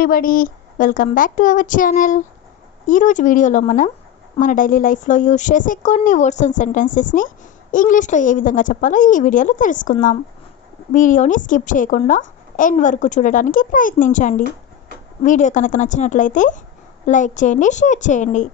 Everybody, welcome back to our channel. ఈరోజు వీడియోలో మనం మన డైలీ లైఫ్లో యూజ్ చేసే కొన్ని వర్డ్స్ అండ్ సెంటెన్సెస్ని ఇంగ్లీష్లో ఏ విధంగా చెప్పాలో ఈ వీడియోలో తెలుసుకుందాం. వీడియోని స్కిప్ చేయకుండా ఎండ్ వరకు చూడడానికి ప్రయత్నించండి. వీడియో కనుక నచ్చినట్లయితే లైక్ చేయండి, షేర్ చేయండి.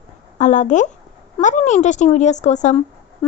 అలాగే మరిన్ని ఇంట్రెస్టింగ్ వీడియోస్ కోసం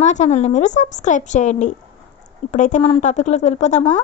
మా ఛానల్ని మీరు సబ్స్క్రైబ్ చేయండి. ఇప్పుడైతే మనం టాపిక్లోకి వెళ్ళిపోదామా?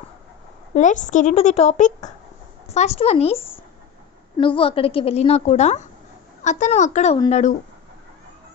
Let's get into the topic. First one is, నువ్వు అక్కడికి వెళ్ళినా కూడా అతను అక్కడ ఉండడు.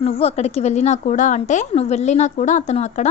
నువ్వు అక్కడికి వెళ్ళినా కూడా అంటే నువ్వు వెళ్ళినా కూడా అతను అక్కడ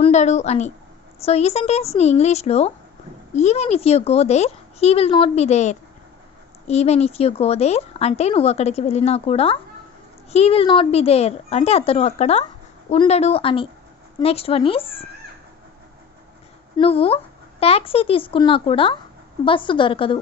ఉండడు అని. సో ఈ సెంటెన్స్ని ఇంగ్లీష్లో even if you go there he will not be there. Even if you go there అంటే నువ్వు అక్కడికి వెళ్ళినా కూడా he will not be there అంటే అతను అక్కడ ఉండడు అని. నెక్స్ట్ వన్ ఈస్, నువ్వు ట్యాక్సీ తీసుకున్నా కూడా బస్సు దొరకదు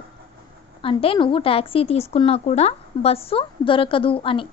అంటే నువ్వు ట్యాక్సీ తీసుకున్నా కూడా బస్సు దొరకదు అని.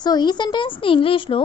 సో ఈ సెంటెన్స్ని ఇంగ్లీష్లో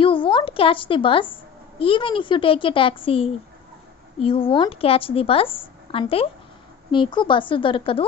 you won't catch the bus even if you take a taxi. You won't catch the bus అంటే నీకు బస్సు దొరకదు.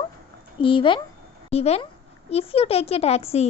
Even if you take a taxi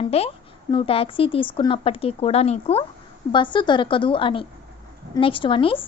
అంటే నువ్వు ట్యాక్సీ తీసుకున్నప్పటికీ కూడా నీకు బస్సు దొరకదు అని. నెక్స్ట్ వన్ ఈస్,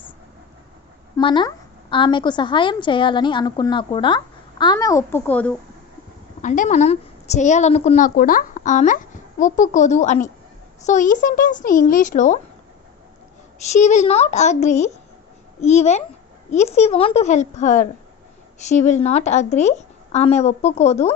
మనం ఆమెకు సహాయం చేయాలని అనుకున్నా కూడా ఆమె ఒప్పుకోదు అంటే మనం చేయాలనుకున్నా కూడా ఆమె ఒప్పుకోదు అని. సో ఈ సెంటెన్స్ని ఇంగ్లీష్లో she will not agree even if you want to help her. She will not agree ఆమె ఒప్పుకోదు,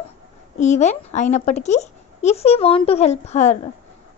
ఈవెన్ అయినప్పటికీ if you want to help her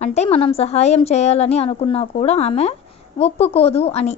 అంటే మనం సహాయం చేయాలని అనుకున్నా కూడా ఆమె ఒప్పుకోదు అని.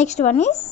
నెక్స్ట్ వన్ ఈస్,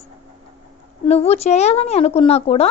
నువ్వు చేయాలని అనుకున్నా కూడా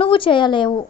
నువ్వు చేయలేవు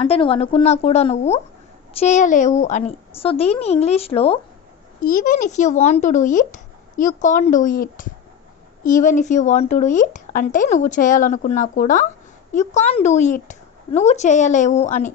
అంటే నువ్వు అనుకున్నా కూడా నువ్వు చేయలేవు అని. సో దీన్ని ఇంగ్లీష్లో even if you want to do it you can't do it. Even if you want to do it అంటే నువ్వు చేయాలనుకున్నా కూడా యూ కాంట్ డూ ఇట్ నువ్వు చేయలేవు అని.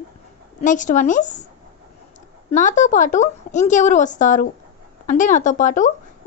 నెక్స్ట్ వన్ ఈస్, నాతో పాటు ఇంకెవరు వస్తారు అంటే నాతో పాటు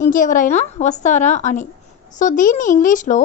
ఇంకెవరైనా వస్తారా అని. సో దీన్ని ఇంగ్లీష్లో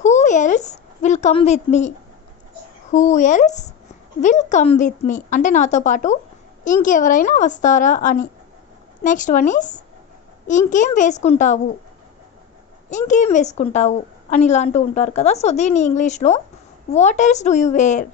who else will come with me. Who else will come with me అంటే నాతో పాటు ఇంకెవరైనా వస్తారా అని. నెక్స్ట్ వన్ ఈస్, ఇంకేం వేసుకుంటావు అని ఇలా అంటూ ఉంటారు కదా. సో దీన్ని ఇంగ్లీష్లో what else do you wear.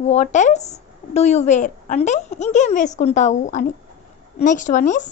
What else do you wear అంటే ఇంకేం వేసుకుంటావు అని. నెక్స్ట్ వన్ ఈస్,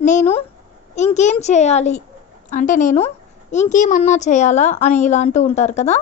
నేను ఇంకేం చేయాలి అంటే నేను ఇంకేమన్నా చేయాలా అని ఇలా అంటూ ఉంటారు కదా.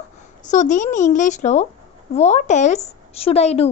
సో దీన్ని ఇంగ్లీష్లో what else should I do.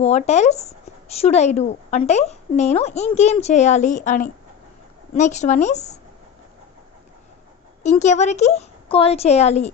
What else should I do అంటే నేను ఇంకేం చేయాలి అని. నెక్స్ట్ వన్ ఈస్, ఇంకెవరికి కాల్ చేయాలి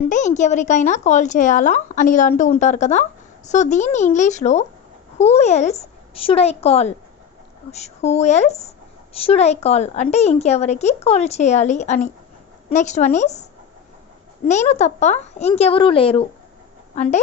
అంటే ఇంకెవరికైనా కాల్ చేయాలా అని ఇలా అంటూ ఉంటారు కదా. సో దీన్ని ఇంగ్లీష్లో who else should I call. Who else should I call అంటే ఇంకెవరికి కాల్ చేయాలి అని. నెక్స్ట్ వన్ ఈస్, నేను తప్ప ఇంకెవరూ లేరు అంటే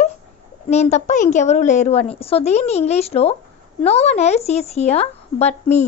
నేను తప్ప ఇంకెవరూ లేరు అని. సో దీన్ని ఇంగ్లీష్లో no one else is here but me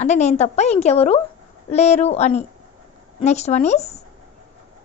అంటే నేను తప్ప ఇంకెవరూ లేరు అని. నెక్స్ట్ వన్ ఈస్,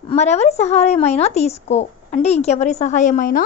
మరెవరి సహాయమైనా తీసుకో అంటే ఇంకెవరి సహాయమైనా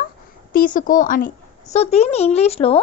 తీసుకో అని. సో దీన్ని ఇంగ్లీష్లో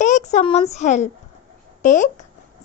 take someone's help. Take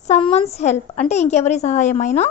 someone's help అంటే ఇంకెవరి సహాయమైనా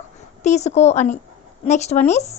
తీసుకో అని. నెక్స్ట్ వన్ ఈస్,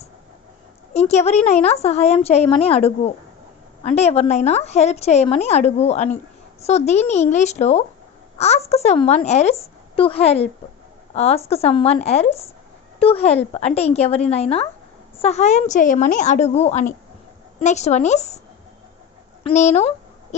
ఇంకెవరినైనా సహాయం చేయమని అడుగు అంటే ఎవరినైనా హెల్ప్ చేయమని అడుగు అని. సో దీన్ని ఇంగ్లీష్లో ask someone else to help. Ask someone else to help అంటే ఇంకెవరినైనా సహాయం చేయమని అడుగు అని. నెక్స్ట్ వన్ ఈస్, నేను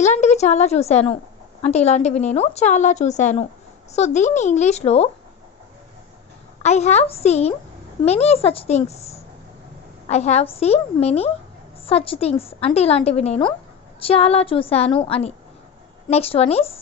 ఇలాంటివి చాలా చూశాను అంటే ఇలాంటివి నేను చాలా చూశాను. సో దీన్ని ఇంగ్లీష్లో I have seen many such things. I have seen many such things అంటే ఇలాంటివి నేను చాలా చూశాను అని. నెక్స్ట్ వన్ ఈస్,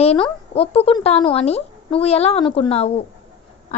నేను ఒప్పుకుంటాను అని నువ్వు ఎలా అనుకున్నావు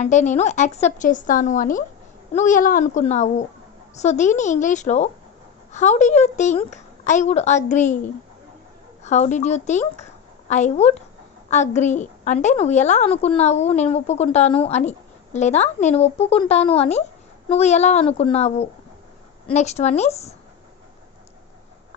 అంటే నేను యాక్సెప్ట్ చేస్తాను అని నువ్వు ఎలా అనుకున్నావు. సో దీన్ని ఇంగ్లీష్లో how did you think I would agree. How did you think I would agree అంటే నువ్వు ఎలా అనుకున్నావు నేను ఒప్పుకుంటాను అని, లేదా నేను ఒప్పుకుంటాను అని నువ్వు ఎలా అనుకున్నావు. నెక్స్ట్ వన్ ఈస్,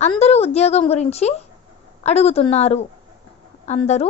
అందరూ ఉద్యోగం గురించి అడుగుతున్నారు. అందరూ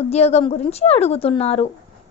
ఉద్యోగం గురించి అడుగుతున్నారు.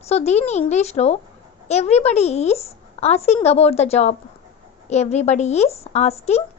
సో దీన్ని ఇంగ్లీష్లో everybody is asking about the job. Everybody is asking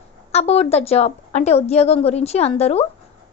about the job అంటే ఉద్యోగం గురించి అందరూ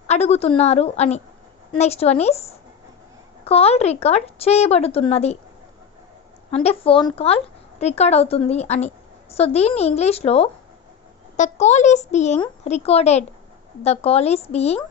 అడుగుతున్నారు అని. Next one is call record చేయబడుతున్నది అంటే ఫోన్ కాల్ రికార్డ్ అవుతుంది అని. సో దీన్ని ఇంగ్లీష్లో the call is being recorded. The call is being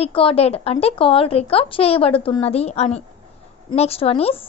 recorded అంటే కాల్ రికార్డ్ చేయబడుతున్నది అని. నెక్స్ట్ వన్ ఈస్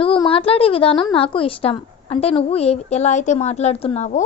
నువ్వు మాట్లాడే విధానం నాకు ఇష్టం అంటే నువ్వు ఎలా అయితే మాట్లాడుతున్నావో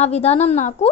ఆ విధానం నాకు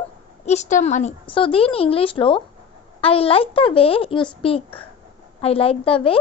ఇష్టం అని. సో దీన్ని ఇంగ్లీష్లో I like the way you speak. I like the way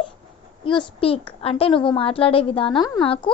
you speak అంటే నువ్వు మాట్లాడే విధానం నాకు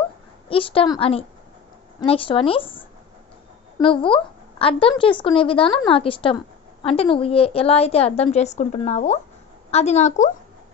ఇష్టం అని. నెక్స్ట్ వన్ ఈస్ నువ్వు అర్థం చేసుకునే విధానం నాకు ఇష్టం అంటే నువ్వు ఎలా అయితే అర్థం చేసుకుంటున్నావో అది నాకు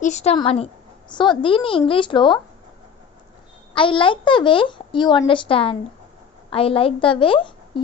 ఇష్టం అని. సో దీన్ని ఇంగ్లీష్లో I like the way you understand. I like the way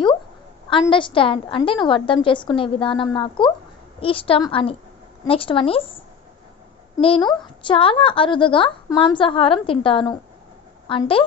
you understand అంటే నువ్వు అర్థం చేసుకునే విధానం నాకు ఇష్టం అని. నెక్స్ట్ వన్ ఈస్ నేను చాలా అరుదుగా మాంసాహారం తింటాను అంటే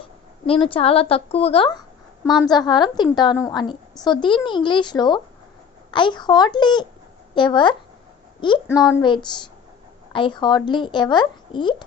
నేను చాలా తక్కువగా మాంసాహారం తింటాను అని. సో దీన్ని ఇంగ్లీష్లో I hardly ever eat non veg. I hardly ever eat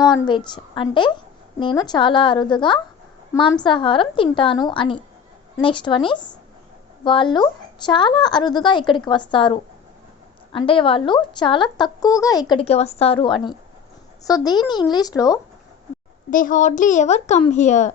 non veg అంటే నేను చాలా అరుదుగా మాంసాహారం తింటాను అని. నెక్స్ట్ వన్ ఈస్ వాళ్ళు చాలా అరుదుగా ఇక్కడికి వస్తారు అంటే వాళ్ళు చాలా తక్కువగా ఇక్కడికి వస్తారు అని. సో దీన్ని ఇంగ్లీష్లో they hardly ever come here.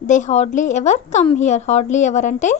They hardly ever come here. Hardly ever అంటే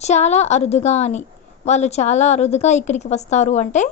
చాలా అరుదుగా అని. వాళ్ళు చాలా అరుదుగా ఇక్కడికి వస్తారు అంటే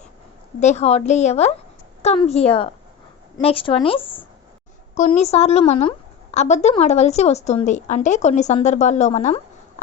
they hardly ever come here. Next one is కొన్నిసార్లు మనం అబద్ధం ఆడవలసి వస్తుంది అంటే కొన్ని సందర్భాల్లో మనం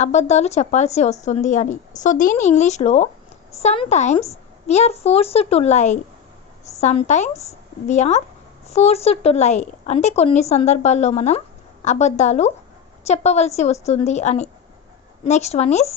అబద్ధాలు చెప్పాల్సి వస్తుంది అని. సో దీన్ని ఇంగ్లీష్లో some times we are forced to lie. sometimes we are forced to lie అంటే కొన్ని సందర్భాల్లో మనం అబద్ధాలు చెప్పవలసి వస్తుంది అని. నెక్స్ట్ వన్ ఈస్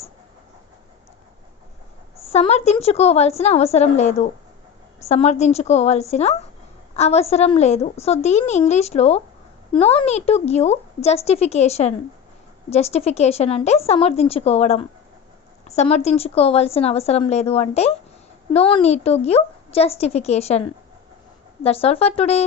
సమర్థించుకోవాల్సిన అవసరం లేదు. సమర్థించుకోవాల్సిన అవసరం లేదు. సో దీన్ని ఇంగ్లీష్లో no need to give justification. Justification అంటే సమర్థించుకోవడం. సమర్థించుకోవాల్సిన అవసరం లేదు అంటే no need to give justification. That's all for today.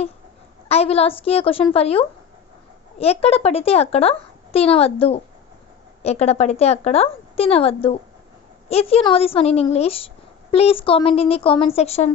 I will ask you a question for you. ఎక్కడ పడితే అక్కడ తినవద్దు. ఎక్కడ పడితే అక్కడ తినవద్దు. If you know this one in English, please comment in the comment section.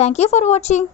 Thank you for watching.